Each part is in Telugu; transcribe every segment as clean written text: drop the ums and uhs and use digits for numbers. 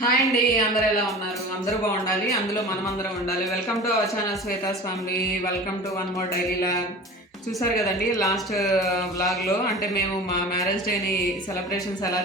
హాయ్ అండి, అందరు ఎలా ఉన్నారు? అందరూ బాగుండాలి, అందులో మనమందరం ఉండాలి. Welcome to our channel Shweta's family. Welcome to one more daily log. చూసారు కదండి లాస్ట్ వ్లాగ్లో, అంటే మేము మా మ్యారేజ్ డేని సెలబ్రేషన్స్ ఎలా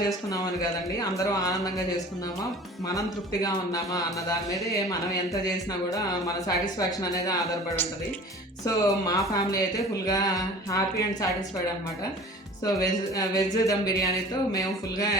చేసుకున్నామని కదండి, అందరూ ఆనందంగా చేసుకున్నామా, మనం తృప్తిగా ఉన్నామా అన్న దాని మీదే మనం ఎంత చేసినా కూడా మన సాటిస్ఫాక్షన్ అనేది ఆధారపడి ఉంటుంది. సో మా ఫ్యామిలీ అయితే ఫుల్గా హ్యాపీ అండ్ సాటిస్ఫైడ్ అనమాట. సో వెజ్ దమ్ బిర్యానీతో మేము ఫుల్గా,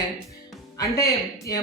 అంటే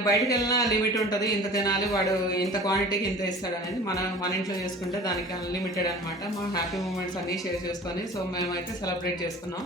బయటకు వెళ్ళినా లిమిట్ ఉంటుంది, ఇంత తినాలి, వాడు ఇంత క్వాంటిటీకి ఇంత ఇస్తాడు అనేది. మన ఇంట్లో చేసుకుంటే దానికి అన్లిమిటెడ్ అనమాట. మా హ్యాపీ మూమెంట్స్ అన్నీ షేర్ చేసుకొని సో మేమైతే సెలబ్రేట్ చేసుకున్నాం.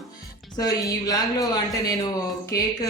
సో ఈ వ్లాగ్లో అంటే నేను కేక్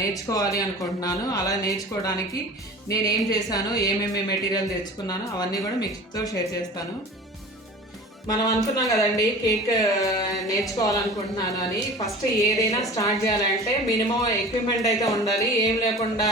నేర్చుకోవాలి అనుకుంటున్నాను. అలా నేర్చుకోవడానికి నేను ఏం చేశాను, ఏమేమి మెటీరియల్ తెచ్చుకున్నాను అవన్నీ కూడా మీతో షేర్ చేస్తాను. మనం అనుకున్నాం కదండి కేక్ నేర్చుకోవాలనుకుంటున్నాను అని. ఫస్ట్ ఏదైనా స్టార్ట్ చేయాలంటే మినిమం ఎక్విప్మెంట్ అయితే ఉండాలి. ఏం లేకుండా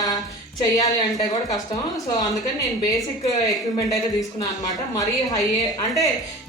చెయ్యాలి అంటే కూడా కష్టం. సో అందుకని నేను బేసిక్ ఎక్విప్మెంట్ అయితే తీసుకున్నాను అనమాట. మరీ హై అంటే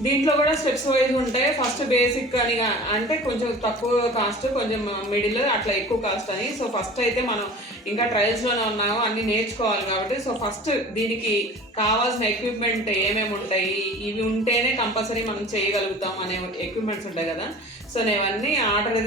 దీంట్లో కూడా స్టెప్స్ వైజ్ ఉంటాయి. ఫస్ట్ బేసిక్ అని అంటే కొంచెం తక్కువ కాస్ట్, కొంచెం మిడిల్, అట్లా ఎక్కువ కాస్ట్ అని. సో ఫస్ట్ అయితే మనం ఇంకా ట్రయల్స్లోనే ఉన్నాము, అన్నీ నేర్చుకోవాలి కాబట్టి. సో ఫస్ట్ దీనికి కావాల్సిన ఎక్విప్మెంట్ ఏమేమి ఉంటాయి, ఇవి ఉంటేనే కంపల్సరీ మనం చేయగలుగుతాం అనే ఎక్విప్మెంట్స్ ఉంటాయి కదా. సో నేను అన్నీ ఆర్డర్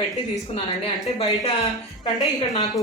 పెట్టి తీసుకున్నానండి. అంటే బయట కంటే ఇక్కడ నాకు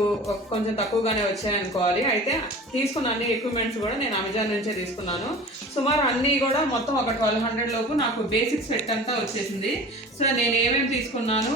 కొంచెం తక్కువగానే వచ్చాయనుకోవాలి. అయితే తీసుకున్న అన్ని ఎక్విప్మెంట్స్ కూడా నేను అమెజాన్ నుంచే తీసుకున్నాను. సుమారు అన్నీ కూడా మొత్తం ఒక 1200 లోపు నాకు బేసిక్ సెట్ అంతా వచ్చేసింది. సో నేను ఏమేమి తీసుకున్నాను,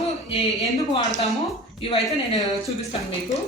ఎందుకు వాడతాము, ఇవైతే నేను చూపిస్తాను మీకు.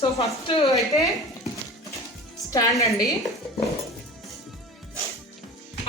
సో ఫస్ట్ అయితే స్టాండ్ అండి.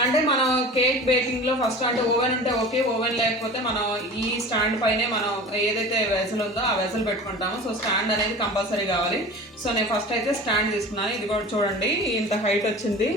అంటే మనం కేక్ బేకింగ్లో ఫస్ట్ అంటే ఓవెన్ ఉంటే ఓకే, ఓవెన్ లేకపోతే మనం ఈ స్టాండ్ పైనే మనం ఏదైతే వెజల్ ఉందో ఆ వెజల్ పెట్టుకుంటాము. సో స్టాండ్ అనేది కంపల్సరీ కావాలి. సో నేను ఫస్ట్ అయితే స్టాండ్ తీసుకున్నాను. ఇది కూడా చూడండి ఇంత హైట్ వచ్చింది.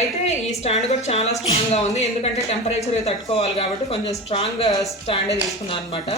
అయితే ఈ స్టాండ్ కూడా చాలా స్ట్రాంగ్గా ఉంది, ఎందుకంటే టెంపరేచర్ తట్టుకోవాలి కాబట్టి కొంచెం స్ట్రాంగ్ స్టాండే తీసుకున్నాను అనమాట.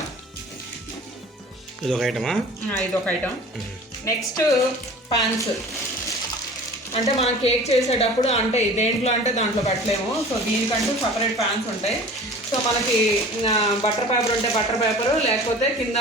ఇదొక ఐటమ్. Next pans. అంటే మనం కేక్ చేసేటప్పుడు అంటే దేంట్లో అంటే దాంట్లో పెట్టలేము. సో దీనికంటూ సపరేట్ ప్యాన్స్ ఉంటాయి. సో మనకి బటర్ పేపర్ ఉంటే బటర్ పేపరు, లేకపోతే కింద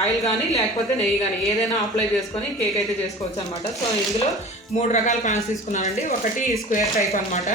ఆయిల్ కానీ లేకపోతే నెయ్యి కానీ ఏదైనా అప్లై చేసుకొని కేక్ అయితే చేసుకోవచ్చు అనమాట. సో ఇందులో 3 రకాల ప్యాన్స్ తీసుకున్నానండి. ఒకటి స్క్వేర్ టైప్ అనమాట,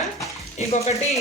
ఇంకొకటి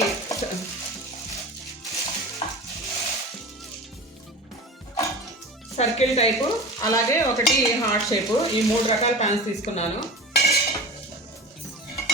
సర్కిల్ టైపు, అలాగే ఒకటి హార్ట్ షేపు. ఈ 3 రకాల ప్యాన్స్ తీసుకున్నాను.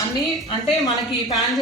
అన్నీ అంటే మనకి ప్యాన్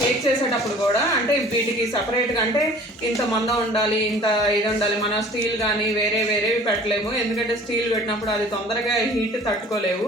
కేక్ చేసేటప్పుడు కూడా అంటే వీటికి సపరేట్గా అంటే ఇంత మందం ఉండాలి, ఇంత ఇది ఉండాలి. మనం స్టీల్ కానీ వేరేవి పెట్టలేము, ఎందుకంటే స్టీల్ పెట్టినప్పుడు అది తొందరగా హీట్ తట్టుకోలేవు.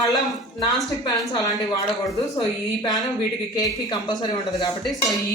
మళ్ళీ నాన్ స్టిక్ ప్యాన్స్ అలాంటివి వాడకూడదు. సో ఈ ప్యాన్ వీటికి కేక్కి కంపల్సరీ ఉంటుంది కాబట్టి సో ఈ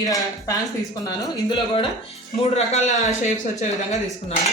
ప్యాన్స్ తీసుకున్నాను. ఇందులో కూడా 3 రకాల షేప్స్ వచ్చే విధంగా తీసుకున్నాను.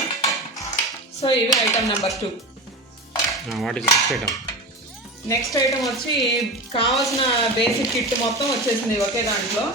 సో ఇవి ఐటమ్ నెంబర్ 2. నెక్స్ట్ ఐటమ్ వచ్చి కావాల్సిన బేసిక్ కిట్ మొత్తం వచ్చేసింది ఒకే దాంట్లో.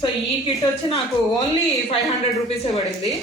సో ఈ కిట్ వచ్చి నాకు ఓన్లీ 500 రూపీసే పడింది.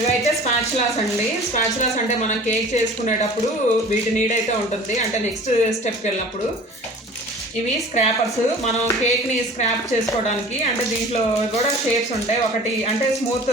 ఇవైతే స్పాచులాస్ అండి. స్పాచులాస్ అంటే మనం కేక్ చేసుకునేటప్పుడు వీటి నీడ్ అయితే ఉంటుంది, అంటే నెక్స్ట్ స్టెప్కి వెళ్ళినప్పుడు. ఇవి స్క్రాపర్స్, మనం కేక్ని స్క్రాప్ చేసుకోవడానికి. అంటే దీంట్లో కూడా షేప్స్ ఉంటాయి. ఒకటి అంటే స్మూత్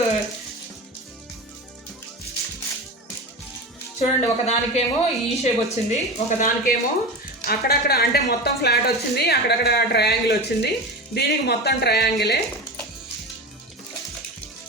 చూడండి, ఒకదానికేమో ఈ షేప్ వచ్చింది, ఒకదానికేమో అక్కడక్కడ అంటే మొత్తం ఫ్లాట్ వచ్చింది, అక్కడక్కడ ట్రయాంగిల్ వచ్చింది. దీనికి మొత్తం ట్రయాంగిలే.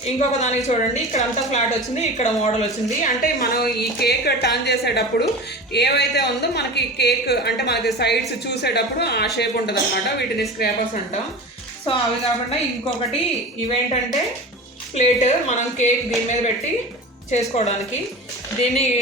ఇంకొక దానికి చూడండి, ఇక్కడ అంతా ఫ్లాట్ వచ్చింది, ఇక్కడ మోడల్ వచ్చింది. అంటే మనం ఈ కేక్ టర్న్ చేసేటప్పుడు ఏవైతే ఉందో మనకి కేక్ అంటే మనకి సైడ్స్ చూసేటప్పుడు ఆ షేప్ ఉంటుంది అనమాట. వీటిని స్క్రాపర్స్ అంటాం. సో అవి కాకుండా ఇంకొకటి ఇవేంటంటే ప్లేట్, మనం కేక్ దీని మీద పెట్టి చేసుకోవడానికి.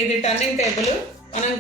ఇది టర్నింగ్ టేబుల్. మనం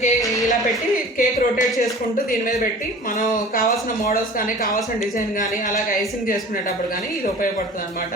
ఇలా పెట్టి కేక్ రొటేట్ చేసుకుంటూ దీని మీద పెట్టి మనం కావాల్సిన మోడల్స్ కానీ కావాల్సిన డిజైన్ కానీ అలాగే ఐసింగ్ చేసుకునేటప్పుడు కానీ ఇది ఉపయోగపడుతుంది అనమాట.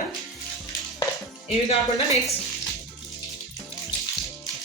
ఇవి కాకుండా నెక్స్ట్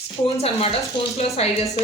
స్పూన్స్ అనమాట. స్పూన్స్లో సైజెస్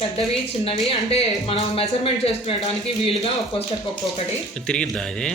పెద్దవి చిన్నవి, అంటే మనం మెజర్మెంట్ చేసుకునేటానికి వీలుగా ఒక్కో స్టెప్ ఒక్కొక్కటి. తిరిగిద్దా ఇది?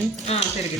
తిరిగి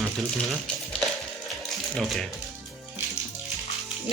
ఓకే.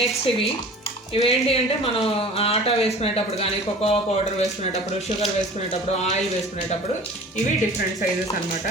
నెక్స్ట్ ఇవేంటి అంటే మనం ఆటా వేసుకునేటప్పుడు కానీ కోకోవా పౌడర్ వేసుకునేటప్పుడు షుగర్ వేసుకునేటప్పుడు ఆయిల్ వేసుకునేటప్పుడు ఇవి డిఫరెంట్ సైజెస్ అనమాట.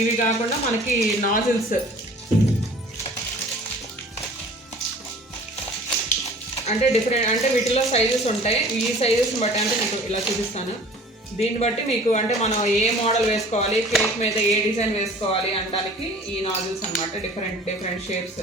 ఇవి కాకుండా మనకి నాజిల్స్ అంటే డిఫరెంట్ అంటే వీటిలో సైజెస్ ఉంటాయి. ఈ సైజెస్ని బట్టి అంటే మీకు ఇలా చూపిస్తాను. దీన్ని బట్టి మీకు అంటే మనం ఏ మోడల్ వేసుకోవాలి, కేక్ మీద ఏ డిజైన్ వేసుకోవాలి అనడానికి ఈ నాజిల్స్ అనమాట. Different shapes.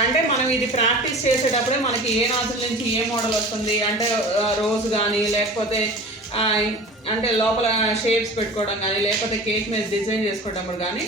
అంటే మనం ఇది ప్రాక్టీస్ చేసేటప్పుడే మనకి ఏ నాజిల్ నుంచి ఏ మోడల్ వస్తుంది అంటే రోజ్ కానీ లేకపోతే అంటే లోపల షేప్స్ పెట్టుకోవడం కానీ లేకపోతే కేక్ మీద డిజైన్ చేసుకోవడం కానీ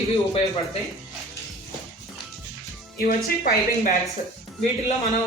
ఇవి ఉపయోగపడతాయి. ఇవి వచ్చి పైపింగ్ బ్యాగ్స్. వీటిల్లో మనం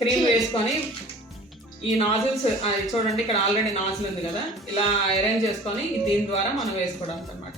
క్రీమ్ వేసుకొని ఈ నాజిల్స్ చూడండి, ఇక్కడ ఆల్రెడీ నాజిల్ ఉంది కదా, ఇలా అరేంజ్ చేసుకొని దీని ద్వారా మనం వేసుకోవడానికి అనమాట.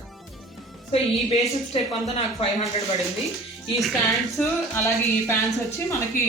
సో ఈ బేసిక్ స్టెప్ అంతా నాకు 500 పడింది. ఈ స్టాండ్స్ అలాగే ఈ ప్యాన్స్ వచ్చి మనకి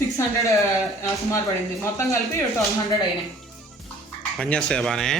600 సుమారు పడింది. మొత్తం కలిపి 1200 అయినాయి. పనిచేస్తాయి బాగానే.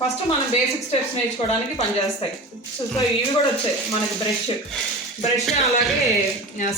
ఫస్ట్ మనం బేసిక్ స్టెప్స్ నేర్చుకోవడానికి పనిచేస్తాయి. సో ఇవి కూడా వచ్చాయి మనకి బ్రష్ అలాగే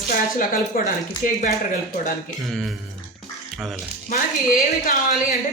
స్క్రాచ్లా కలుపుకోవడానికి, కేక్ బ్యాటర్ కలుపుకోవడానికి. మనకి ఏవి కావాలి అంటే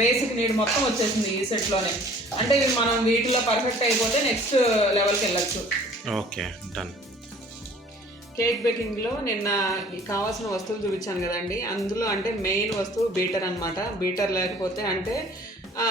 బేసిక్ నీడ్ మొత్తం వచ్చేసింది ఈ సెట్లోనే. అంటే మనం వీటిలో పర్ఫెక్ట్ అయిపోతే నెక్స్ట్ లెవెల్కి వెళ్ళచ్చు. Okay, done. కేక్ బేకింగ్లో నిన్న కావాల్సిన వస్తువులు చూపించాను కదండి. అందులో అంటే మెయిన్ వస్తువు బీటర్ అనమాట. బీటర్ లేకపోతే అంటే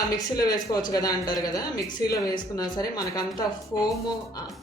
మిక్సీలో వేసుకోవచ్చు కదా అంటారు కదా, మిక్సీలో వేసుకున్నా సరే మనకంతా ఫోమ్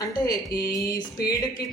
అంటే ఈ స్పీడ్కి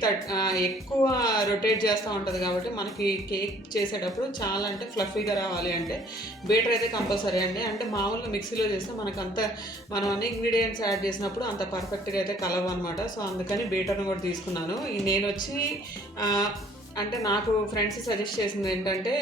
ఎక్కువ రొటేట్ చేస్తూ ఉంటుంది కాబట్టి మనకి కేక్ చేసేటప్పుడు చాలా అంటే ఫ్లఫీగా రావాలి అంటే బీటర్ అయితే కంపల్సరీ అండి. అంటే మామూలుగా మిక్సీలో చేస్తే మనకంత మనం అన్ని ఇంగ్రీడియంట్స్ యాడ్ చేసినప్పుడు అంత పర్ఫెక్ట్గా అయితే కలవు అనమాట. సో అందుకని బీటర్ని కూడా తీసుకున్నాను. నేను వచ్చి అంటే నాకు ఫ్రెండ్స్ సజెస్ట్ చేసింది ఏంటంటే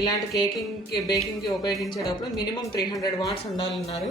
ఇలాంటి బేకింగ్కి ఉపయోగించేటప్పుడు మినిమం 300 వాట్స్ ఉండాలన్నారు.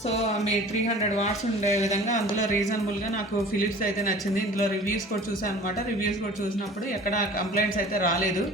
సో మీ 300 వాట్స్ ఉండే విధంగా అందులో రీజనబుల్గా నాకు ఫిలిప్స్ అయితే నచ్చింది. ఇందులో రివ్యూస్ కూడా చూసాను అనమాట. రివ్యూస్ కూడా చూసినప్పుడు ఎక్కడ కంప్లైంట్స్ అయితే రాలేదు.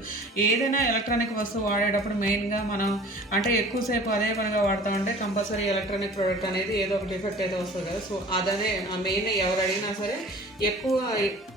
ఏదైనా ఎలక్ట్రానిక్ వస్తువు వాడేటప్పుడు మెయిన్గా మనం అంటే ఎక్కువసేపు అదే పనిగా వాడతామంటే కంపల్సరీ ఎలక్ట్రానిక్ ప్రోడక్ట్ అనేది ఏదో ఒక డిఫెక్ట్ అయితే వస్తుంది కదా. సో అదనే మెయిన్ ఎవరు అడిగినా సరే ఎక్కువ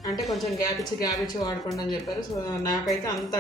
అంటే కొంచెం గ్యాప్ ఇచ్చి వాడుకోండి అని చెప్పారు. సో నాకైతే అంత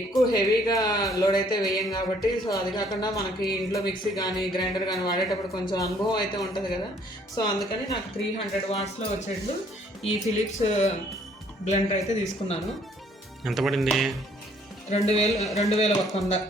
ఎక్కువ హెవీగా లోడ్ అయితే వేయం కాబట్టి, సో అది కాకుండా మనకి ఇంట్లో మిక్సీ కానీ గ్రైండర్ కానీ వాడేటప్పుడు కొంచెం అనుభవం అయితే ఉంటుంది కదా. సో అందుకని నాకు 300 వాట్స్లో వచ్చేట్లు ఈ ఫిలిప్స్ బ్లెండర్ అయితే తీసుకున్నాను. ఎంత పడింది? 2100.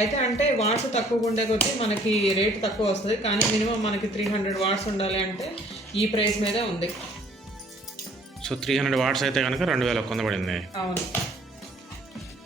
అయితే అంటే వాట్స్ తక్కువ ఉండే కొద్దీ మనకి రేటు తక్కువ వస్తుంది, కానీ మినిమం మనకి 300 వాట్స్ ఉండాలి అంటే ఈ ప్రైస్ మీదే ఉంది. సో 300 వాట్స్ అయితే కనుక 2100 పడింది. అవును,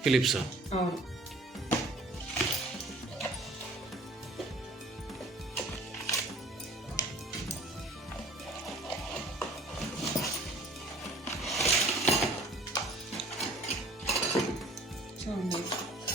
ఫిలిప్స్. అవును.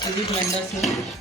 ఇవి బ్లెండర్స్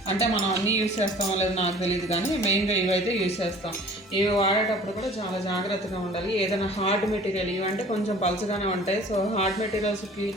అంటే మనం అన్నీ యూజ్ చేస్తామో లేదో నాకు తెలియదు, కానీ మెయిన్గా ఇవైతే యూజ్ చేస్తాం. ఇవి వాడేటప్పుడు కూడా చాలా జాగ్రత్తగా ఉండాలి. ఏదైనా హార్డ్ మెటీరియల్ ఇవి అంటే కొంచెం పలుచగానే ఉంటాయి. సో హార్డ్ మెటీరియల్స్కి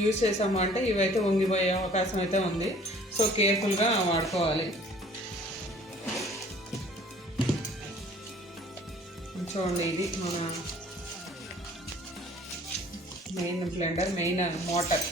యూజ్ చేసాము అంటే ఇవైతే వంగిపోయే అవకాశం అయితే ఉంది. సో కేర్ఫుల్గా వాడుకోవాలి. చూడండి, ఇది మన మెయిన్ బ్లెండర్, మెయిన్ మోటార్.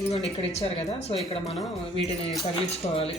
ఇదిగోండి ఇక్కడ ఇచ్చారు కదా. సో ఇక్కడ మనం వీటిని తగిలించుకోవాలి.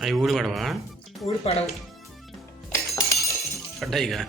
అవి ఊడిపడవా? ఊడిపడవు. పడ్డాయిగా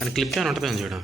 అని క్లిప్ అని ఉంటుంది చూడ.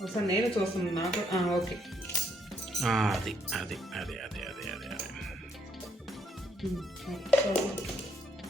ఒకసారి నేను చూస్తున్నాను. నాకు ఓకే, అది అది అదే అదే అదే అదే అదే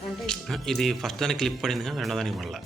అంటే ఇది ఫస్ట్ దానికి క్లిప్ పడింది కదా, రెండో దానికి మళ్ళీ.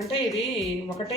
అంటే ఇది ఒకటే.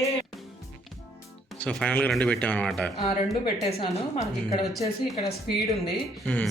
సో ఫైనల్గా 2 పెట్టాం అనమాట. 2 పెట్టేశాను. మనకి ఇక్కడ వచ్చేసి ఇక్కడ స్పీడ్ ఉంది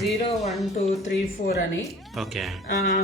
0 1 2 3 4 అని. ఓకే,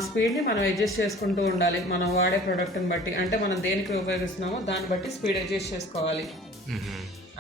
స్పీడ్ని మనం అడ్జస్ట్ చేసుకుంటూ ఉండాలి మనం వాడే ప్రోడక్ట్ని బట్టి. అంటే మనం దేనికి ఉపయోగిస్తున్నామో దాన్ని బట్టి స్పీడ్ అడ్జస్ట్ చేసుకోవాలి.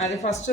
అది ఫస్ట్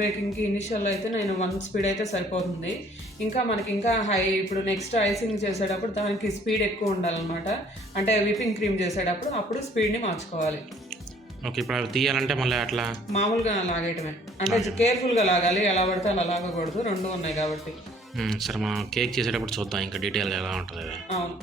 బేకింగ్కి ఇనిషియల్లో అయితే నేను 1 స్పీడ్ అయితే సరిపోతుంది. ఇంకా మనకి ఇంకా ఇప్పుడు నెక్స్ట్ ఐసింగ్ చేసేటప్పుడు దానికి స్పీడ్ ఎక్కువ ఉండాలన్నమాట. అంటే విపింగ్ క్రీమ్ చేసేటప్పుడు అప్పుడు స్పీడ్ని మార్చుకోవాలి. ఓకే, ఇప్పుడు అవి తీయాలంటే మళ్ళీ అట్లా మామూలుగా లాగేయటమే. అంటే కేర్ఫుల్గా లాగాలి, ఎలా పడితే అలా లాగకూడదు. 2 ఉన్నాయి కాబట్టి. సరే మనం కేక్ చేసేటప్పుడు చూద్దాం ఇంకా డీటెయిల్గా ఎలా ఉంటుంది అది. అవును.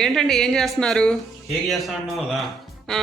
ఏంటండి ఏం చేస్తున్నారు? కేక్ చేస్తా అన్నావు కదా, ఆ,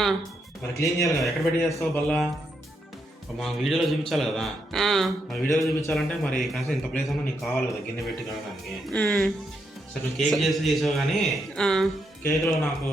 మరి క్లీన్ చేయాలి కదా, ఎక్కడ పెట్టి చేస్తావు బల్లా? మా వీడియోలో చూపించాలి కదా, ఆ, మా వీడియోలో చూపించాలంటే మరి కనీసం ఇంత ప్లేస్ అన్నా నీకు కావాలి కదా గిన్నె పెట్టి కడగడానికి. సరే నువ్వు కేక్ చేసావు కానీ కేక్లో నాకు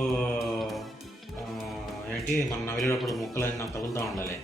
ఏంటి మన నవ్వేటప్పుడు ముక్కలు నాకు తగులుతూ ఉండాలి.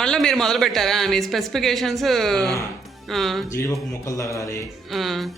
మళ్ళీ మీరు మొదలు పెట్టారా మీ స్పెసిఫికేషన్స్? జీడిపప్పు ముక్కలు తగలాలి,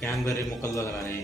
క్యాన్బెర్రీ ముక్కలు తగలాలి,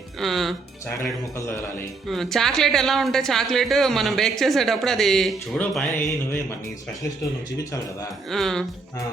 చాక్లెట్ ముక్కలు తగలాలి. చాక్లెట్ ఎలా ఉంటాయి? చాక్లెట్ మనం బేక్ చేసేటప్పుడు అది చూడు పైన నువ్వే మరి స్పెషలిస్ట్ నువ్వు చూపించాలి కదా.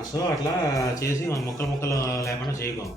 సో అట్లా చేసి ముక్కలు ముక్కలు లేకుండా చేయకు.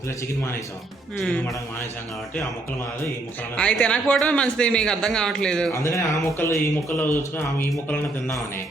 అట్లా చికెన్ మానేసాం, చికెన్ మటన్ మానేసాం కాబట్టి ఆ ముక్కలు మాది ఈ ముక్కలు అవి తినకపోవడమే మంచిది. మీకు అర్థం కావట్లేదు. అందుకని ఆ ముక్కలు ఈ ముక్కలు చూసుకొని ఈ ముక్కలన్నా తిందామని.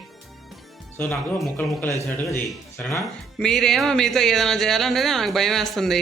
సో నాకు ముక్కలు ముక్కలు వేసేట్టుగా చెయ్యి, సరేనా? మీరేమో మీతో ఏదైనా చేయాలంటే నాకు భయం వేస్తుంది.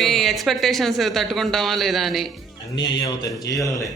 మీ ఎక్స్పెక్టేషన్స్ తట్టుకుంటామా లేదా అని. అన్నీ అయ్యే అవుతాయి, చేయగలవలే.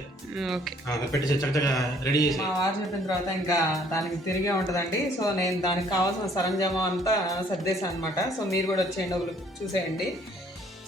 ఓకే, పెట్టి చక్కగా రెడీ చేసి మా వారు చెప్పిన తర్వాత ఇంకా దానికి తిరిగే ఉంటుందండి. సో నేను దానికి కావాల్సిన సరంజామా అంతా సర్దేశాను అనమాట. సో మీరు కూడా వచ్చేయండి, ఒకరు చూసేయండి.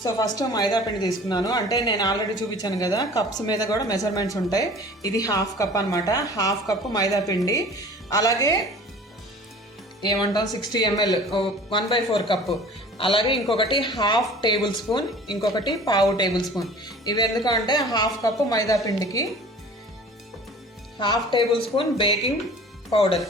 సో ఫస్ట్ మైదా పిండి తీసుకున్నాను. అంటే నేను ఆల్రెడీ చూపించాను కదా, కప్స్ మీద కూడా మెజర్మెంట్స్ ఉంటాయి. ఇది 1/2 కప్ అనమాట. 1/2 కప్పు మైదా పిండి, అలాగే ఏమంటాం 60 ml 1/4 కప్పు, అలాగే ఇంకొకటి 1/2 టేబుల్ స్పూన్, ఇంకొకటి 1/4 టేబుల్ స్పూన్. ఇవి ఎందుకంటే 1/2 కప్పు మైదా పిండికి 1/2 టేబుల్ స్పూన్ బేకింగ్ పౌడర్,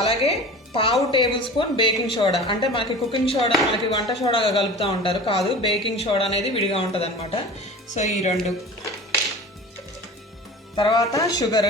అలాగే 1/4 టేబుల్ స్పూన్ బేకింగ్ సోడా. అంటే మనకి కుకింగ్ సోడా, మనకి వంట సోడాగా కలుపుతూ ఉంటారు, కాదు బేకింగ్ సోడా అనేది విడిగా ఉంటుంది అనమాట. సో ఈ రెండు. తర్వాత షుగర్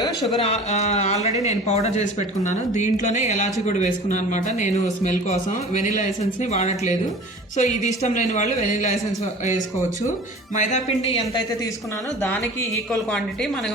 ఆల్రెడీ నేను పౌడర్ చేసి పెట్టుకున్నాను. దీంట్లోనే ఎలాచి కూడా వేసుకున్నాను అనమాట. నేను స్మెల్ కోసం వెనిలా ఎసెన్స్ని వాడట్లేదు. సో ఇది ఇష్టం లేని వాళ్ళు వెనిలా ఎసెన్స్ వేసుకోవచ్చు. మైదా పిండి ఎంతైతే తీసుకున్నానో దానికి ఈక్వల్ క్వాంటిటీ మనం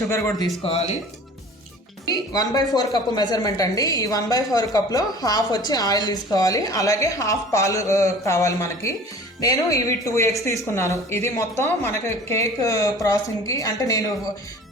షుగర్ కూడా తీసుకోవాలి. 1/4 కప్పు మెజర్మెంట్ అండి. ఈ 1/4 కప్లో 1/2 వచ్చి ఆయిల్ తీసుకోవాలి, అలాగే 1/2 పాలు కావాలి మనకి. నేను ఇవి 2 eggs తీసుకున్నాను. ఇది మొత్తం మనకి కేక్ ప్రాసెసింగ్కి, అంటే నేను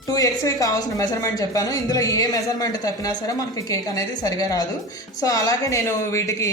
2 eggs కావాల్సిన మెజర్మెంట్ చెప్పాను. ఇందులో ఏ మెజర్మెంట్ తప్పినా సరే మనకి కేక్ అనేది సరిగా రాదు. సో అలాగే నేను వీటికి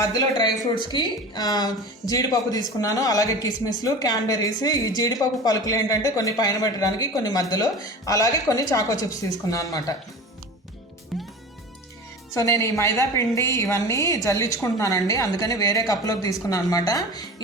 మధ్యలో డ్రై ఫ్రూట్స్కి జీడిపప్పు తీసుకున్నాను, అలాగే కిస్మిస్లు, క్యాన్బెర్రీస్. ఈ జీడిపప్పు పలుకులు ఏంటంటే కొన్ని పైన పెట్టడానికి, కొన్ని మధ్యలో, అలాగే కొన్ని చాకో చిప్స్ తీసుకున్నాను అనమాట. సో నేను ఈ మైదా పిండి ఇవన్నీ జల్లించుకుంటున్నానండి, అందుకని వేరే కప్లోకి తీసుకున్నాను అనమాట.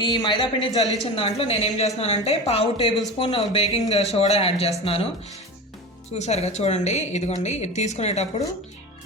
ఈ మైదా పిండి జల్లించిన దాంట్లో నేను ఏం చేస్తున్నానంటే 1/4 table spoon baking soda add చేస్తున్నాను. చూసారుగా, చూడండి, ఇదిగోండి. ఇది తీసుకునేటప్పుడు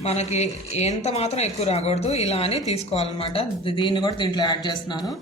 మనకి ఎంత మాత్రం ఎక్కువ రాకూడదు, ఇలా అని తీసుకోవాలన్నమాట. దీన్ని కూడా దీంట్లో యాడ్ చేస్తున్నాను.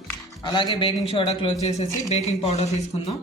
అలాగే బేకింగ్ సోడా క్లోజ్ చేసేసి బేకింగ్ పౌడర్ తీసుకుందాం.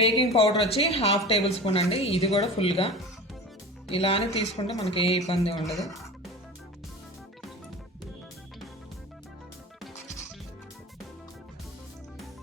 బేకింగ్ పౌడర్ వచ్చి 1/2 టేబుల్ స్పూన్ అండి. ఇది కూడా ఫుల్గా ఇలా అని తీసుకుంటే మనకి ఏ ఇబ్బంది ఉండదు.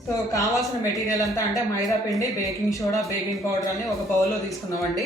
సో కావాల్సిన మెటీరియల్ అంతా అంటే మైదా పిండి, బేకింగ్ సోడా, బేకింగ్ పౌడర్ అని ఒక బౌల్లో తీసుకున్నామండి.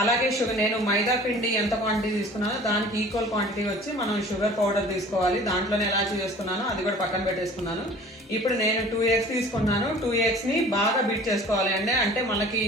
అలాగే షుగర్, నేను మైదా పిండి ఎంత క్వాంటిటీ తీసుకున్నానో దానికి ఈక్వల్ క్వాంటిటీ వచ్చి మనం షుగర్ పౌడర్ తీసుకోవాలి. దాంట్లోనే ఎలా చేసుకున్నానో అది కూడా పక్కన పెట్టేసుకున్నాను. ఇప్పుడు నేను 2 eggs తీసుకున్నాను. 2 eggsని బాగా బీట్ చేసుకోవాలి అండి. అంటే మనకి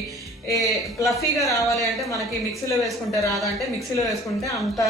ప్లఫీగా రావాలి అంటే మనకి మిక్సీలో వేసుకుంటే రాదంటే, మిక్సీలో వేసుకుంటే అంత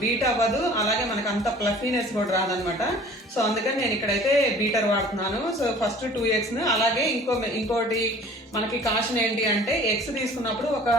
బీట్ అవ్వదు, అలాగే మనకి అంత ప్లఫీనెస్ కూడా రాదనమాట. సో అందుకని నేను ఇక్కడైతే బీటర్ వాడుతున్నాను. సో ఫస్ట్ 2 eggsని, అలాగే ఇంకోటి మనకి కాషన్ ఏంటి అంటే, ఎగ్స్ తీసుకున్నప్పుడు ఒక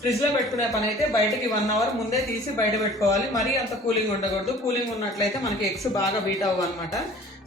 ఫ్రిడ్జ్లో పెట్టుకునే పని అయితే బయటకి 1 hour ముందే తీసి బయట పెట్టుకోవాలి. మరీ అంత కూలింగ్ ఉండకూడదు. కూలింగ్ ఉన్నట్లయితే మనకి ఎగ్స్ బాగా బీట్ అవ్వు అనమాట.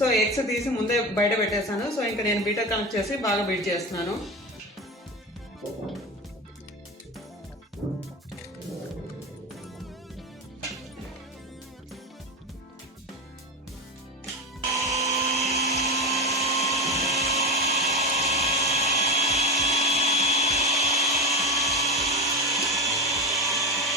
సో ఎగ్స్ తీసి ముందే బయట పెట్టేశాను. సో ఇంకా నేను బీటర్ కనెక్ట్ చేసి బాగా బీట్ చేస్తున్నాను.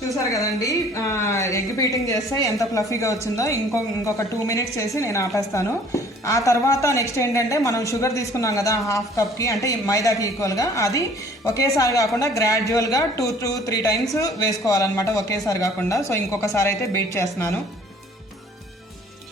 చూసారు కదండి, ఎగ్ బీటింగ్ చేస్తే ఎంత ఫ్లఫీగా వచ్చిందో. ఇంకొక 2 minutes చేసి నేను ఆపేస్తాను. ఆ తర్వాత నెక్స్ట్ ఏంటంటే, మనం షుగర్ తీసుకున్నాం కదా 1/2 కప్కి, అంటే మైదాకి ఈక్వల్గా, అది ఒకేసారి కాకుండా గ్రాడ్యువల్గా 2 to 3 times వేసుకోవాలన్నమాట, ఒకేసారి కాకుండా. సో ఇంకొకసారి అయితే బీట్ చేస్తున్నాను.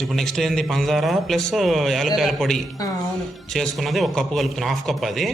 ఇప్పుడు నెక్స్ట్ ఏంది పంచదార ప్లస్ యాలక్కాయల పొడి అవును చేసుకున్నది 1 కప్పు కలుపుతున్నా, హాఫ్ కప్ అది,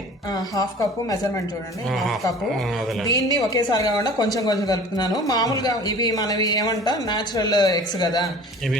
హాఫ్ కప్పు మెజర్మెంట్ చూడండి, హాఫ్ కప్పు. అదేలే. దీన్ని ఒకేసారి కాకుండా కొంచెం కొంచెం కలుపుతున్నాను. మామూలుగా ఇవి మనవి ఏమంటా న్యాచురల్ ఎగ్స్ కదా, ఇవి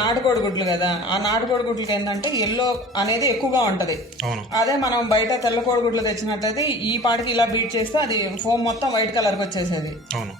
నాటుకోడి గుడ్లు కదా. ఆ నాటుకోడి గుడ్లకి ఏంటంటే ఎల్లో అనేది ఎక్కువగా ఉంటది. అవును. అదే మనం బయట తెల్ల కోడి గుడ్లు తెచ్చినట్లయితే ఈ పాటికి ఇలా బీట్ చేస్తే అది ఫోమ్ మొత్తం వైట్ కలర్ కి వచ్చేసేది. అవును,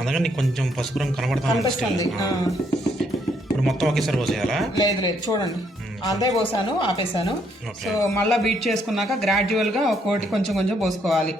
అందుకని నీకు కొంచెం పసుపు రంగు కనిపిస్తుంది. ఇప్పుడు మొత్తం ఒకేసారి పోసేయాలా? లేదు చూడండి, అదే పోసాను, ఆపేసాను. సో మళ్ళీ బీట్ చేసుకున్నాక గ్రాడ్యువల్ గా ఒక్కోటి కొంచెం కొంచెం పోసుకోవాలి.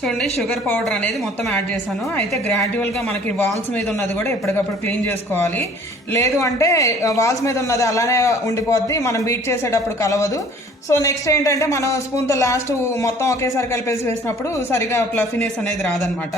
చూడండి, షుగర్ పౌడర్ అనేది మొత్తం యాడ్ చేశాను. అయితే గ్రాడ్యువల్గా మనకి వాల్స్ మీద ఉన్నది కూడా ఎప్పటికప్పుడు క్లీన్ చేసుకోవాలి. లేదు అంటే వాల్స్ మీద ఉన్నది అలానే ఉండిపోద్ది, మనం బీట్ చేసేటప్పుడు కలవదు. సో నెక్స్ట్ ఏంటంటే మనం స్పూన్తో లాస్ట్ మొత్తం ఒకేసారి కలిపేసి వేసినప్పుడు సరిగా ఫ్లఫీనెస్ అనేది రాదనమాట.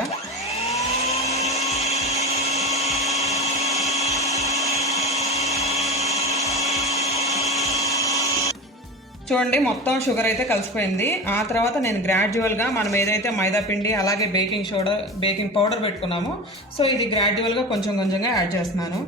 చూడండి, మొత్తం షుగర్ అయితే కలిసిపోయింది. ఆ తర్వాత నేను గ్రాడ్యువల్గా మనం ఏదైతే మైదా పిండి అలాగే బేకింగ్ పౌడర్ పెట్టుకున్నామో, సో ఇది గ్రాడ్యువల్గా కొంచెం కొంచెంగా యాడ్ చేస్తున్నాను.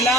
ఇలా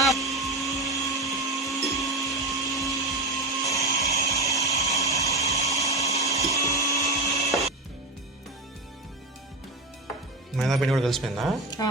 మైదా పిండి కూడా కలిసిపోయిందా?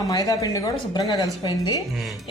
మైదా పిండి కూడా శుభ్రంగా కలిసిపోయింది.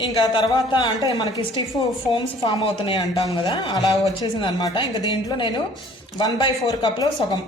ఇంకా తర్వాత అంటే మనకి స్టిఫ్ ఫోమ్స్ ఫామ్ అవుతున్నాయి అంటాం కదా, అలా వచ్చేసింది అనమాట. ఇంకా దీంట్లో నేను 1/4 కప్లో సగం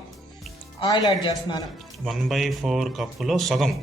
ఆయిల్ యాడ్ చేస్తున్నాను. 1/4 కప్పులో సగం.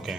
ఓకే.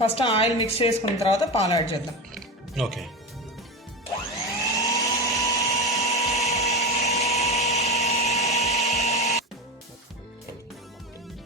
ఫస్ట్ ఆయిల్ మిక్స్ చేసుకున్న తర్వాత పాలు యాడ్ చేద్దాం. ఓకే.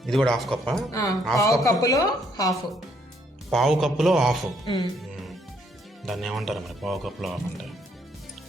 ఇది కూడా హాఫ్ కప్పా? పావు కప్పులో హాఫ్. పావు కప్పులో హాఫ్. దాన్ని ఏమంటారు మరి? పావు కప్పులో హాఫ్ అంటే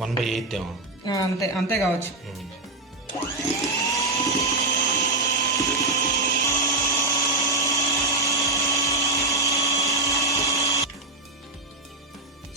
1/8 ఏమో. అంతే కావచ్చు.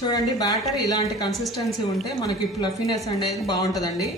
చూడండి, బ్యాటర్ ఇలాంటి కన్సిస్టెన్సీ ఉంటే మనకి ఫ్లఫీనెస్ అనేది బాగుంటుందండి.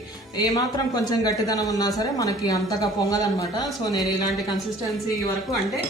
ఏమాత్రం కొంచెం గట్టిదనం ఉన్నా సరే మనకి అంతగా పొంగదనమాట. సో నేను ఇలాంటి కన్సిస్టెన్సీ వరకు, అంటే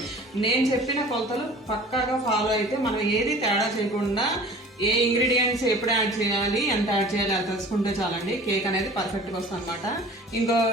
నేను చెప్పిన కొలతలు పక్కాగా ఫాలో అయితే మనం ఏది తేడా చేయకుండా ఏ ఇంగ్రీడియంట్స్ ఎప్పుడు యాడ్ చేయాలి, ఎంత యాడ్ చేయాలి అది తెలుసుకుంటే చాలండి, కేక్ అనేది పర్ఫెక్ట్గా వస్తుంది అనమాట.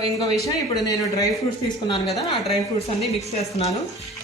ఇంకో విషయం, ఇప్పుడు నేను డ్రై ఫ్రూట్స్ తీసుకున్నాను కదా, ఆ డ్రై ఫ్రూట్స్ అన్ని మిక్స్ చేస్తున్నాను.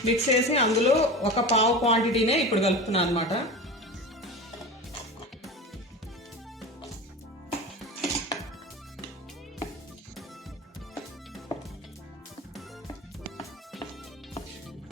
మిక్స్ చేసి అందులో ఒక పావు క్వాంటిటీనే ఇప్పుడు కలుపుతున్నాను అనమాట.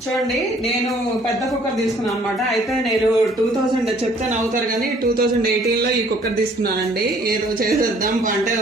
చూడండి, నేను పెద్ద కుక్కర్ తీసుకున్నాను అనమాట. అయితే నేను 2000 చెప్తే నవ్వుతారు కానీ 2018లో ఈ కుక్కర్ తీసుకున్నానండి. ఏదో చేసేద్దాం అంటే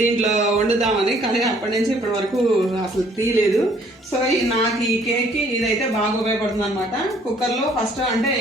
దీంట్లో వండుదామని, కానీ అప్పటి నుంచి ఇప్పటి వరకు అసలు తీయలేదు. సో నాకు ఈ కేక్కి ఇదైతే బాగా ఉపయోగపడుతుంది అనమాట. కుక్కర్లో ఫస్ట్ అంటే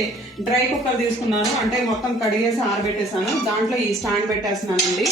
డ్రై కుక్కర్ తీసుకున్నాను, అంటే మొత్తం కడిగేసి ఆరబెట్టేసాను. దాంట్లో ఈ స్టాండ్ పెట్టేస్తున్నానండి.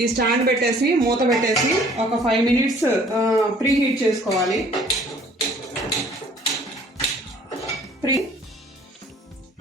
ఈ స్టాండ్ పెట్టేసి మూత పెట్టేసి ఒక 5 మినిట్స్ ప్రీ హీట్ చేసుకోవాలి.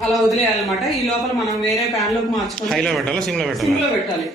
అలా వదిలేయాలన్నమాట. ఈ లోపల మనం వేరే ప్యాన్ లోకి మార్చుకోవాలి. హైలో పెట్టాలా, సిమ్ లో పెట్టాలి? సిమ్ లో పెట్టాలి.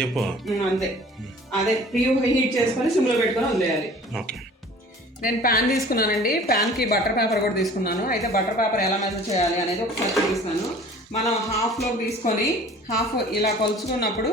చెప్పు. అంతే, అదే ప్రీ హీట్ చేసుకొని సిమ్ లో పెట్టుకొని వదిలేయాలి. ఓకే. నేను ప్యాన్ తీసుకున్నానండి. ప్యాన్ కి బటర్ పేపర్ కూడా తీసుకున్నాను. అయితే బటర్ పేపర్ ఎలా మెజర్ చేయాలి అనేది ఒకసారి చూపిస్తాను. మనం హాఫ్లో తీసుకొని హాఫ్ ఇలా కొలుచుకున్నప్పుడు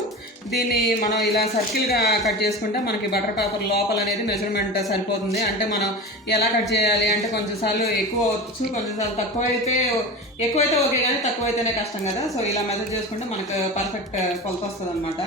దీన్ని మనం ఇలా సర్కిల్గా కట్ చేసుకుంటే మనకి బటర్ పేపర్ లోపల అనేది మెజర్మెంట్ సరిపోతుంది. అంటే మనం ఎలా కట్ చేయాలి అంటే కొంచెంసార్లు ఎక్కువ వచ్చు, కొంచెంసార్లు ఎక్కువైతే ఓకే, కానీ తక్కువైతేనే కష్టం కదా. సో ఇలా మెజర్ చేసుకుంటే మనకు పర్ఫెక్ట్ కొలత వస్తుంది అనమాట.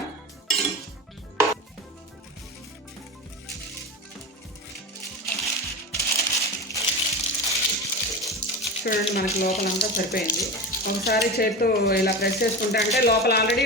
చూడండి, మనకి లోపలంతా సరిపోయింది. ఒకసారి చేత్తో ఇలా ప్రెస్ చేసుకుంటే, అంటే లోపల ఆల్రెడీ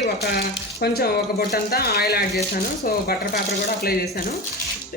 ఒక బొట్టంతా ఆయిల్ యాడ్ చేశాను. సో బటర్ పేపర్ కూడా అప్లై చేశాను.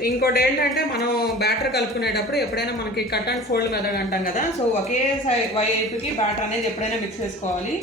ఇంకోటి ఏంటంటే మనం బ్యాటర్ కలుపుకునేటప్పుడు ఎప్పుడైనా మనకి కట్ అండ్ ఫోల్డ్ మెథడ్ అంటాం కదా, సో ఒకే వైపుకి బ్యాటర్ అనేది ఎప్పుడైనా మిక్స్ చేసుకోవాలి.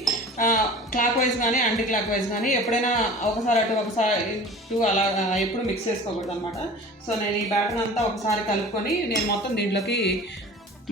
క్లాక్ వైజ్ కానీ యాంటీ క్లాక్ వైజ్ కానీ ఎప్పుడైనా ఒకసారి అటు ఒకసారి ఇటు అలా ఎప్పుడు మిక్స్ చేసుకోకూడదు అనమాట. సో నేను ఈ బ్యాటర్ అంతా ఒకసారి కలుపుకొని నేను మొత్తం దీంట్లోకి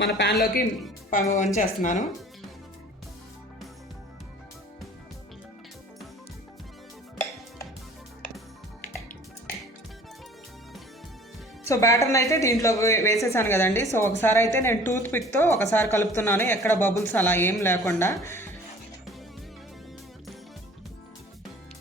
మన ప్యాన్లోకి వంచేస్తున్నాను. సో బ్యాటర్ని అయితే దీంట్లో వేసేసాను కదండి. సో ఒకసారి అయితే నేను టూత్ పిక్తో ఒకసారి కలుపుతున్నాను, ఎక్కడ బబుల్స్ అలా ఏం లేకుండా.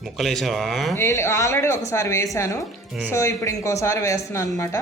ముక్కలు వేసావా? ఆల్రెడీ ఒకసారి వేసాను, సో ఇప్పుడు ఇంకోసారి వేస్తున్నాను అనమాట.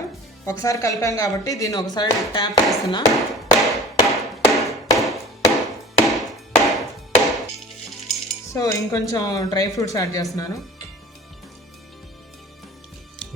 ఒకసారి కలిపాం కాబట్టి దీన్ని ఒకసారి ట్యాప్ చేస్తున్నా. సో ఇంకొంచెం డ్రై ఫ్రూట్స్ యాడ్ చేస్తున్నాను.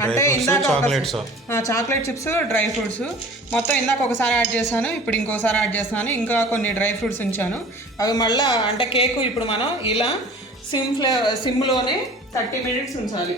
అంటే ఇందాక చాక్లెట్ చిప్స్, డ్రై ఫ్రూట్స్ మొత్తం ఇందాక ఒకసారి యాడ్ చేశాను, ఇప్పుడు ఇంకోసారి యాడ్ చేస్తున్నాను. ఇంకా కొన్ని డ్రై ఫ్రూట్స్ ఉంచాను, అవి మళ్ళీ అంటే కేకు ఇప్పుడు మనం ఇలా సిమ్లోనే 30 minutes ఉంచాలి.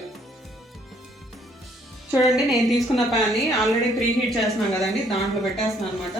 చూడండి నేను తీసుకున్న ప్యాన్ని ఆల్రెడీ ప్రీ హీట్ చేస్తున్నాను కదండి, దాంట్లో పెట్టేస్తున్నాను అనమాట.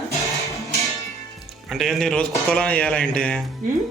అంటే ఏంది రోజు కుక్కర్లోనే చేయాలా? ఏంటి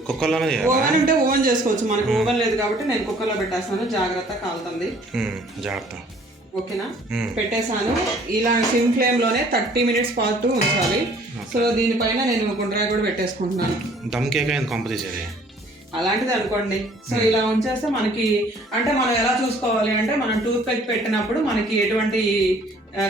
కుక్కర్లోనే చేయాలి? ఓవెన్ ఉంటే ఓవెన్ చేసుకోవచ్చు, మనకు ఓవెన్ లేదు కాబట్టి నేను కుక్కర్లో పెట్టేస్తాను. జాగ్రత్త కాలుతుంది, జాగ్రత్త. ఓకేనా? పెట్టేశాను. ఇలా సిమ్ ఫ్లేమ్ లోనే 30 minutes పాటు ఉంచాలి. సో దీనిపైన నేను గుండ్రాయి కూడా పెట్టేసుకుంటున్నాను. దమ్ కేక్ అయింది కంపల్సరీ అలాంటిది అనుకోండి. సో ఇలా ఉంచేస్తే మనకి అంటే మనం ఎలా చూసుకోవాలి అంటే మనం టూత్ పిక్ పెట్టినప్పుడు మనకి ఎటువంటి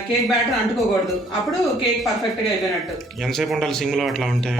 కేక్ బ్యాటర్ అంటుకోకూడదు, అప్పుడు కేక్ పర్ఫెక్ట్ గా అయిపోయినట్టు. ఎంతసేపు ఉండాలి సిమ్ లో? అట్లా ఉంటే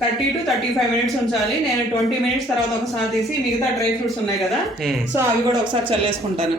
30 to 35 minutes ఉంచాలి. నేను 20 minutes తర్వాత ఒకసారి తీసి మిగతా డ్రై ఫ్రూట్స్ ఉన్నాయి కదా, సో అవి కూడా ఒకసారి చల్లేసుకుంటాను.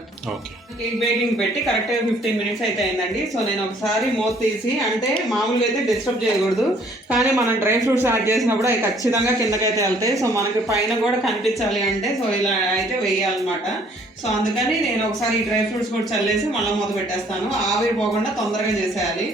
కేక్ బేకింగ్ పెట్టి కరెక్ట్ గా 15 minutes అయితే అయిందండి. సో నేను ఒకసారి మూత తీసి, అంటే మామూలుగా అయితే డిస్టర్బ్ చేయకూడదు, కానీ మనం డ్రై ఫ్రూట్స్ యాడ్ చేసినప్పుడు అవి ఖచ్చితంగా కిందకైతే వెళ్తాయి. సో మనకి పైన కూడా కనిపించాలి అంటే సో ఇలా అయితే వేయాలన్నమాట. సో అందుకని నేను ఒకసారి ఈ డ్రై ఫ్రూట్స్ కూడా చల్లేసి మళ్ళీ మూత పెట్టేస్తాను. ఆవిరి పోకుండా తొందరగా చేసేయాలి.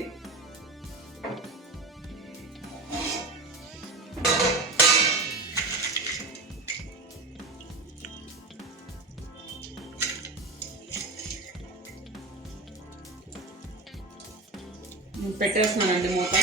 పెట్టేస్తున్నానండి మూత.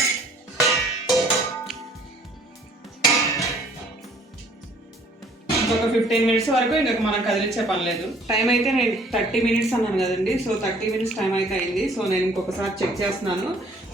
ఇంకొక 15 minutes వరకు ఇంకా మనం కదిలించే పని లేదు. టైం అయితే నేను 30 minutes అన్నాను కదండి, సో 30 minutes టైం అయితే అయింది. సో నేను ఇంకొకసారి చెక్ చేస్తున్నాను.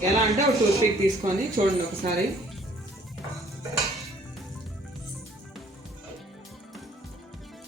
ఎలా అంటే ఒక టూత్ పిక్ తీసుకొని చూడండి ఒకసారి.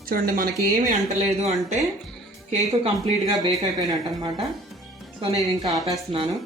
చూడండి మనకి ఏమి అంటలేదు అంటే కేక్ కంప్లీట్గా బేక్ అయిపోయినట్టు అనమాట. సో నేను ఇంకా ఆపేస్తున్నాను.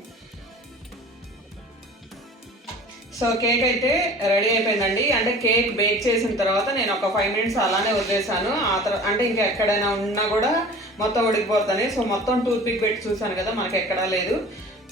సో కేక్ అయితే రెడీ అయిపోయిందండి. అంటే కేక్ బేక్ చేసిన తర్వాత నేను ఒక 5 minutes అలానే వదిలేసాను. ఆ తర్వాత అంటే ఇంకా ఎక్కడైనా ఉన్నా కూడా మొత్తం ఉడికిపోతుంది. సో మొత్తం టూత్ పిక్ పెట్టి చూసాను కదా, మనకి ఎక్కడా లేదు.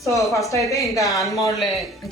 సో ఫస్ట్ అయితే ఇంకా అన్మౌల్డ్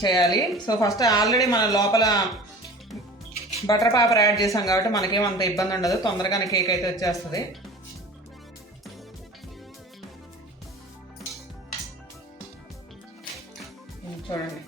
చేయాలి. సో ఫస్ట్ ఆల్రెడీ మన లోపల బటర్ పేపర్ యాడ్ చేసాం కాబట్టి మనకేమంత ఇబ్బంది ఉండదు, తొందరగానే కేక్ అయితే వచ్చేస్తుంది. చూడండి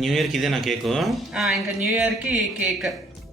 న్యూ ఇయర్కి ఇదే నా కేకు. ఇంకా న్యూ ఇయర్కి కేక్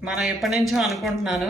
మనం ఎప్పటి నుంచో అనుకుంటున్నాను.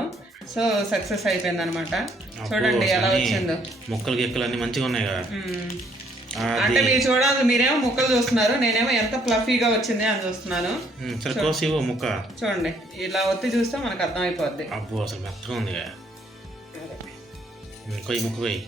సో సక్సెస్ అయిపోయింది అనమాట. చూడండి ఎలా వచ్చిందో. ముక్కలు కేకులు అన్ని మంచిగా ఉన్నాయి కదా. అంటే మీరు చూడాలి, మీరేమో ముక్కలు చూస్తున్నారు, నేనేమో ఎంత ఫ్లఫీగా వచ్చింది అని చూస్తున్నాను. ముక్క చూడండి, ఇలా ఒత్తి చూస్తే మనకు అర్థమైపోద్ది. అబ్బో అసలు మెత్తగా ఉంది. కొయ్యి ముక్క కొయ్యి.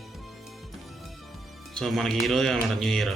సో మనకి ఈ రోజు అనమాట న్యూ ఇయర్.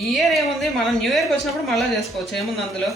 ఈ ఇయర్ ఏముంది, మనం న్యూ ఇయర్కి వచ్చినప్పుడు మళ్ళీ చేసుకోవచ్చు, ఏముంది అందులో.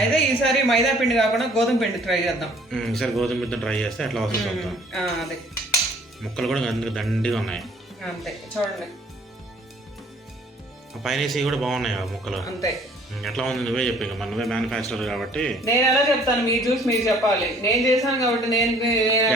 అయితే ఈసారి మైదా పిండి కాకుండా గోధుమ పిండి ట్రై చేద్దాం. ఈసారి గోధుమ పిండి ట్రై చేస్తే ఎట్లా వస్తుంది. అదే ముక్కలు కూడా అందుకు దండిగా ఉన్నాయి. అంతే చూడండి, పైన కూడా బాగున్నాయి ముక్కలు. అంతే. ఎట్లా ఉంది నువ్వే చెప్పి, నువ్వే మ్యానుఫ్యాక్చరర్ కాబట్టి. నేను ఎలా చెప్తాను, మీ జ్యూస్ మీరు చెప్పాలి. నేను చేశాను కాబట్టి నేను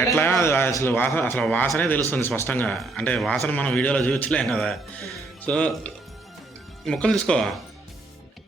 ఎట్లా అసలు వాసనే తెలుస్తుంది స్పష్టంగా. అంటే వాసన మనం వీడియోలో చూపించలేం కదా. సో ముక్కలు తీసుకో.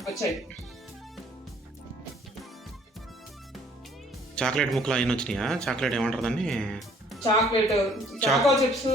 వచ్చాయి చాక్లెట్ ముక్కలు అయిన వచ్చినాయా? చాక్లెట్ ఏమంటారు దాన్ని? చాకో చిప్స్,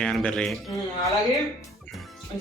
క్యాన్బెర్రీ, అలాగే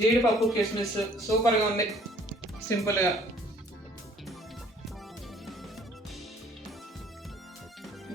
జీడిపప్పు, కిస్మిస్. సూపర్ గా ఉంది, సింపుల్ గా.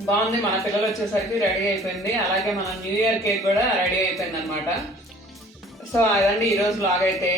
బాగుంది. మన పిల్లలు వచ్చేసరికి రెడీ అయిపోయింది. అలాగే మన న్యూ ఇయర్ కేక్ కూడా రెడీ అయిపోయింది అనమాట. సో అదండి ఈరోజు వ్లాగ్ అయితే.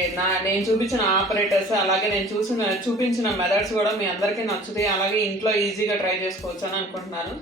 నేను చూపించిన ఆపరేటర్స్ అలాగే నేను చూపించిన మెథడ్స్ కూడా మీ అందరికీ నచ్చుతాయి, అలాగే ఇంట్లో ఈజీగా ట్రై చేసుకోవచ్చు అని అనుకుంటున్నాను.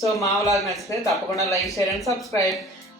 సో మా వ్లాగ్ నచ్చితే తప్పకుండా లైక్, షేర్ అండ్ సబ్స్క్రైబ్.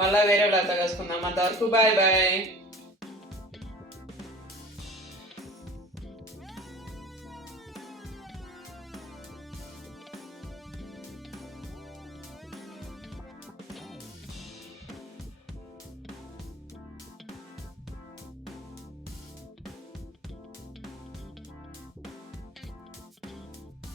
మళ్ళీ వేరే వ్లాగ్తో కలుసుకుందాం. అంతవరకు బాయ్ బాయ్.